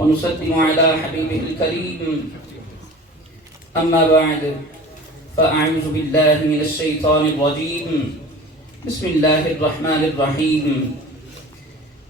ونسلم على حبيبه الكريم أما بعد فأعوذ بالله من الشيطان الرجيم بسم الله الرحمن الرحيم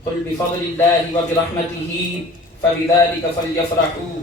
قل بفضل الله وبرحمته فبذلك فليفرحوا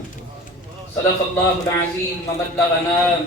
صدق الله العظيم وبلغنا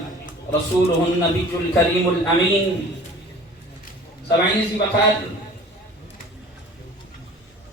رسوله النبي الكريم الأمين سامعین سی وقت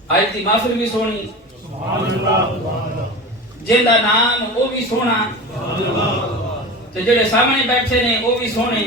آج دی محفل بھی سونی جن دا نام وہ بھی سونا تے جڑے سامنے بیٹھے نے وہ بھی سونے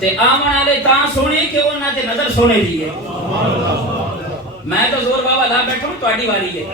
تے آمن والے تاں سونے کہ انہاں تے نظر سونے دی ہے میں تو زور بابا لا بیٹھا ہوں تہاڈی واری ہے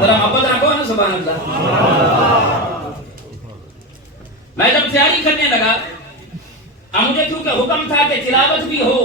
ذرا محبت رکھو نا سبحان اللہ میں جب تیاری کرنے لگا مجھے کیونکہ حکم تھا کہ تلاوت بھی ہو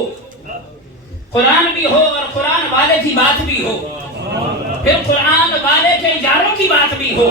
قرآن بھی ہو اور قرآن والے کی بات بھی ہو پھر قرآن والے کے اجاروں کی بات بھی ہو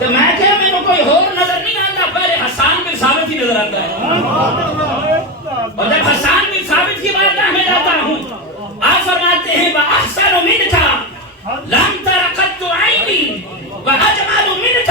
تو میں کہ میں کو کوئی اور نظر نہیں آتا پہلے حسان بن ثابت ہی نظر آتا ہے اور جب حسان بن ثابت کی بارگاہ میں جاتا ہوں آپ فرماتے ہیں وَأَحْسَنُ مِنْكَ لَمْ تَرَ قَطُّ عَيْنِي وَأَجْمَلُ مِنْكَ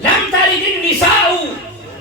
لَمْ تَلِدِ النِّسَاءُ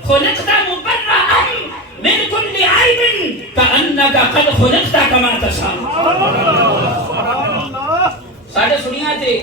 خُلِقْتَ مُبَرَّأً من كل عيب كأنك قد خلقت كما تشاء ساڑھے سنیا تھے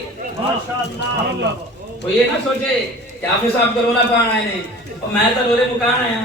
وہ یہ نہ سوچے کہ آپ صاحب کا رولا پان آئے نے اور میں تو رولے مکان آیا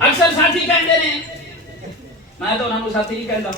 اکثر ساتھی کہتے ہیں میں تو انہوں ساتھی نہیں کہتا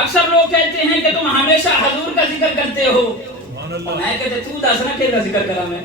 اکثر لوگ کہتے ہیں کہ تم ہمیشہ حضور کا ذکر کرتے ہو میں کہتے تو دسنا کہ ذکر کرا میں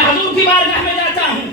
حضور کی بارگاہ میں جاتا ہوں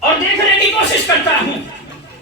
اور دیکھنے کی کوشش کرتا ہوں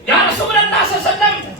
یا رسول اللہ صلی اللہ علیہ وسلم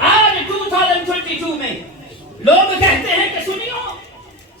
آج 2022 میں لوگ کہتے ہیں کہ سنیو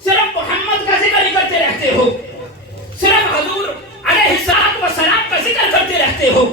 صرف محمد کا ذکر ہی کرتے رہتے ہو صرف حضور علیہ السلام کا ذکر کرتے رہتے ہو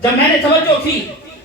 جب میں نے توجہ کی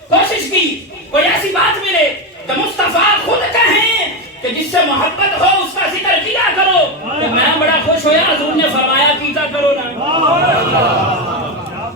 کوشش کی کوئی ایسی بات ملے کہ مصطفیٰ خود کہیں کہ جس سے محبت ہو اس کا ذکر کیا کرو کہ میں بڑا خوش ہویا حضور نے فرمایا کیتا کرو نا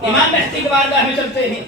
امام مہدی کے بارگاہ میں چلتے ہیں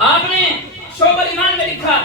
آپ نے شعب الایمان میں لکھا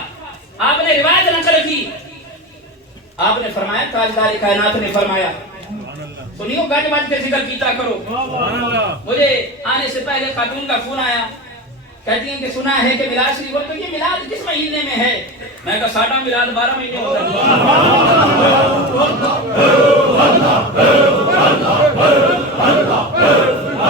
آپ نے روایت نقل کی آپ نے فرمایا تاجدار کائنات نے فرمایا سنیو گج بج کے ذکر کیتا کرو مجھے آنے سے پہلے خاتون کا فون آیا کہتی ہیں کہ سنا ہے کہ میلاد شریف تو یہ میلاد کس مہینے میں ہے میں کہا ساڑھا میلاد 12 مہینے ہوتا ہے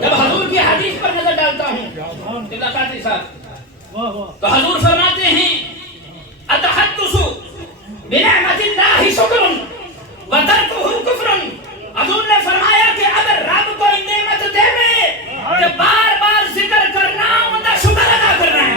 جب حضور کی حدیث پر نظر ڈالتا ہوں تو حضور فرماتے ہیں اتحدث بنعمت اللہ شکر وترکہ کفر حضور نے فرمایا کہ اگر رب کوئی نعمت دے کہ بار بار ذکر کرنا اندہ شکر ادا کرنا ہے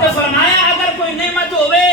تو فرمایا اگر کوئی نعمت ہوئے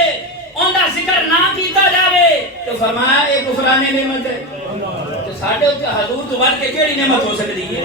اندہ ذکر نہ کیتا جاوے تو فرمایا ایک کفرانے نعمت ہے تو ساڑھے ہوتے حضور دوبار کے کیڑی نعمت ہو سکتی ہے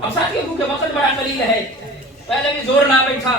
اب ساتھیوں کیونکہ وقت بڑا قلیل ہے پہلے بھی زور لا بیٹھا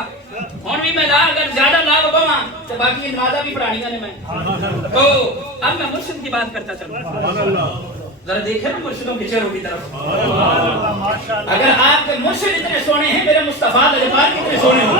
اور بھی میں لا اگر زیادہ لا بگواں تو باقی انوادہ بھی پڑھانی گا میں تو اب میں مرشد کی بات کرتا چلوں ذرا دیکھیں نا مرشدوں کے چہروں کی طرف اگر آپ کے مرشد اتنے سونے ہیں میرے مصطفیٰ لجبار کتنے سونے ہوں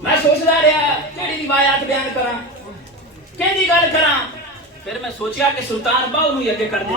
میں سوچتا رہا کیڑی روایات بیان کراں کیڑی گل کراں پھر میں سوچیا کہ سلطان باؤ نو یہ کر دیں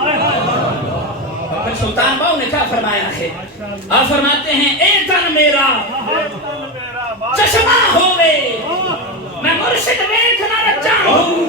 پھر سلطان باؤ نے کیا فرمایا ہے آپ فرماتے ہیں اے تن میرا چشمہ ہوئے میں مرشد ویکھنا رچا ہوں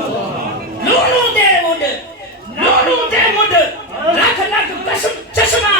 لولو دے مڈ لکھ لکھ چشمہ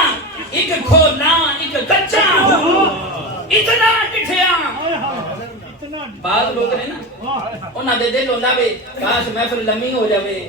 ایک کھولا ایک کچا ہوں اتنا ڈٹھیا بعض لوگ نے نا انہاں دے دل ہوندا وے کاش محفل لمبی ہو جاوے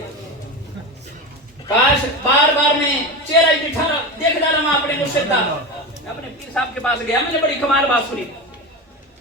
کاش بار بار میں چہرہ ہی ڈٹھا دیکھدا رہا اپنے مرشد دا میں اپنے پیر صاحب کے پاس گیا میں نے بڑی کمال بات سنی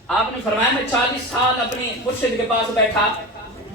آپ نے فرمایا میں 40 سال اپنے مرشد کے پاس بیٹھا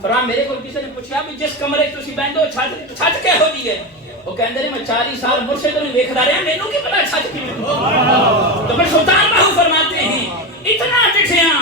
فرمایا میرے کو کسی نے پوچھا بھی جس کمرے تسی بیٹھے ہو چھت کیا ہوتی ہے وہ کہندے نے میں 40 سال مرشد نوں ویکھدا رہا مینوں کی پتہ چھت کی تو پھر سلطان باہو فرماتے ہیں اتنا ڈٹھیاں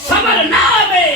صبر نہ آوے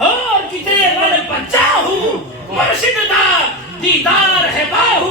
اور کتنے والے بچا ہوں مرشد دا دیدار ہے باہو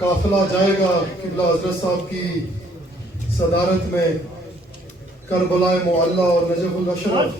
قافلہ جائے گا قبلہ حضرت صاحب کی صدارت میں کربلا معلیٰ اور نجف الاشرف،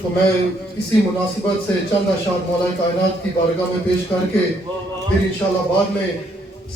تو میں اسی مناسبت سے چند اشعار مولا کائنات کی بارگاہ میں پیش کر کے پھر انشاءاللہ بعد میں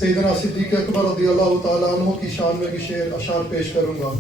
سیدنا صدیق اکبر رضی اللہ تعالیٰ عنہ کی شان میں بھی اشعار پیش کروں گا۔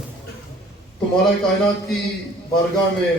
تو مولا کائنات کی بارگاہ میں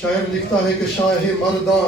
شاعر لکھتا ہے کہ شاہ مرداں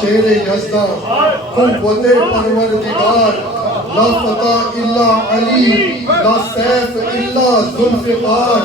شیر یزداں قوت پروردگار، لا فتح الا علی لا سیف الا ذوالفقار،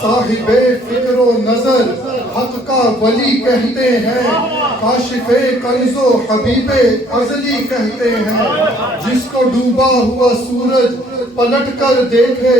صاحب فکر و نظر حق کا ولی کہتے ہیں، کاشف کنز و حبیب ازلی کہتے ہیں، جس کو ڈوبا ہوا سورج پلٹ کر دیکھے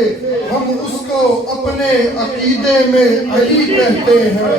ہم اس کو اپنے عقیدے میں علی کہتے ہیں،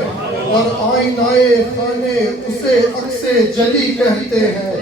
اور آئینائے خانے اسے عکس جلی کہتے ہیں،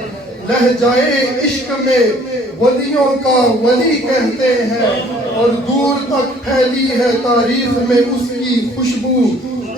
لہجائے عشق میں ولیوں کا ولی کہتے ہیں، اور دور تک پھیلی ہے تاریخ میں اس کی خوشبو،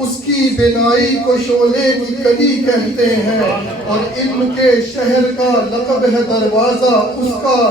اس کی بینائی کو شعلے کی کلی کہتے ہیں، اور علم کے شہر کا لقب ہے دروازہ اس کا،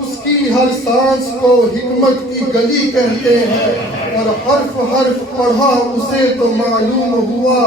اس کی ہر سانس کو حکمت کی گلی کہتے ہیں، اور حرف حرف پڑھا اسے تو معلوم ہوا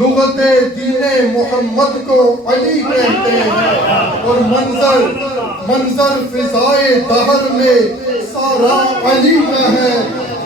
لغت دین محمد کو علی کہتے ہیں، اور منظر فضائے دہر میں سارا علی کا ہے،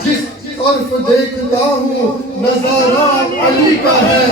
جس طرف دیکھتا ہوں نظارہ علی کا ہے،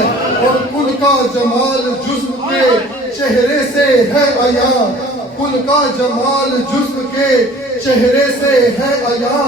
اور کل کا جمال جزو کے چہرے سے ہے عیاں، کل کا جمال جزو کے چہرے سے ہے عیاں،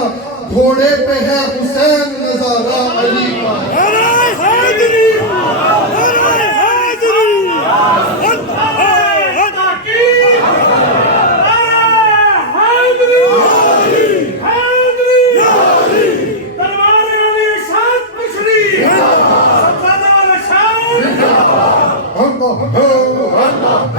گھوڑے پہ ہے حسین نظارہ علی کا ہے۔